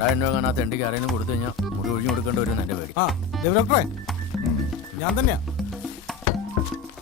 2000 രൂപ കാണാത്ത എണ്ടിക്ക് ആരെങ്കിലും കൊടുത്തു കഴിഞ്ഞാൽ മുടി ഒഴിഞ്ഞു കൊടുക്കേണ്ടി വരും എന്റെ പേടി. ആ ഡോക്ടറെ, ഞാൻ തന്നെയാ.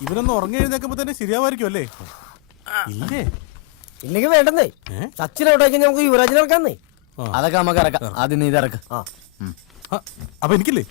ഇവരൊന്ന് ഉറങ്ങി എഴുന്നേക്കുമ്പോ തന്നെ ശരിയാവായിരിക്കും അല്ലേ? ഇല്ലേ? ഇല്ലെങ്കിൽ വേണ്ടെന്നേ. സച്ചിനോട്ടേക്ക് നമുക്ക് യുവരാജിനെ ഇറക്കാന്നേ. അതൊക്കെ നമുക്ക് ഇറക്കാം. ആദ്യം നീ ഇറക്ക. അപ്പൊ എനിക്കില്ലേ?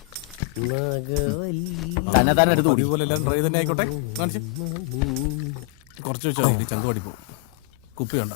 തന്നെ തന്നെ എടുത്തു പോലെ എല്ലാം ഡ്രൈ തന്നെ ആയിക്കോട്ടെ. കാണിച്ചു കുറച്ച് വെച്ചാൽ ചങ്ക് പഠിപ്പോ. കുപ്പി വേണ്ട.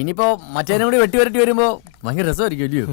ഇനിയിപ്പോ മറ്റേനും കൂടി വെട്ടി വരട്ടി വരുമ്പോ ഭയങ്കര രസമായിരിക്കും അല്ലയോ?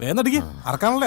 വേന്നടിക്ക് അറക്കാനല്ല.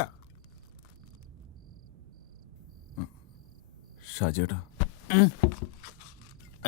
ഷാജേട്ടാ,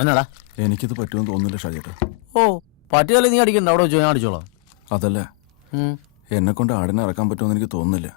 എന്നാടാ? എനിക്കിത് പറ്റുമെന്ന് തോന്നുന്നില്ല ഷാജേട്ടാ. ഓ പറ്റിയാലേ നീ അടിക്കണ്ട. അവിടെ വെച്ചോ, ഞാൻ അടിച്ചോളാം. അതല്ല, എന്നെ കൊണ്ട് ആടിനെ ഇറക്കാൻ പറ്റുമെന്ന് എനിക്ക് തോന്നുന്നില്ല.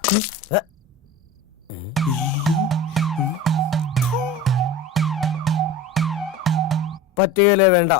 പറ്റുകയില്ലേ? വേണ്ട.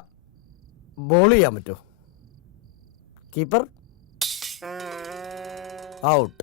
ബോൾ ചെയ്യാൻ പറ്റുമോ? Keeper out.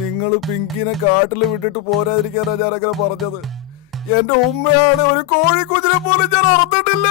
നിങ്ങൾ പിങ്കിനെ കാട്ടിൽ വിട്ടിട്ട് പോരാതിരിക്കാനാ ഞാൻ അങ്ങനെ പറഞ്ഞത്. എന്റെ ഉമ്മയാണ് ഒരു കോഴിക്കുഞ്ഞിനെ പോലും ഞാൻ അറന്നിട്ടില്ല.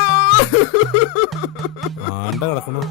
കിടക്കണോ?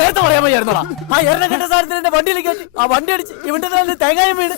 നേരത്തെ പറയാൻ വയ്യായിരുന്നോടാ? ആ എണ്ണ സാധനത്തിന് വണ്ടിയിലേക്ക് ആ വണ്ടി അടിച്ച് ഇവന്റെ തേങ്ങായും വീട്.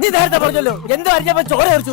നീ നേരത്തെ പറഞ്ഞല്ലോ എന്തോ അറിഞ്ഞപ്പോ ചോര എറിച്ചു.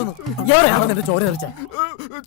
എവിടെയാണോ നിന്റെ ചോര എറിച്ച?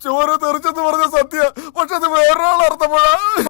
ചോര തെറിച്ചെന്ന് പറഞ്ഞ സത്യ, പക്ഷെ അത് വേറൊരാൾ അർത്ഥപ്പോഴാ.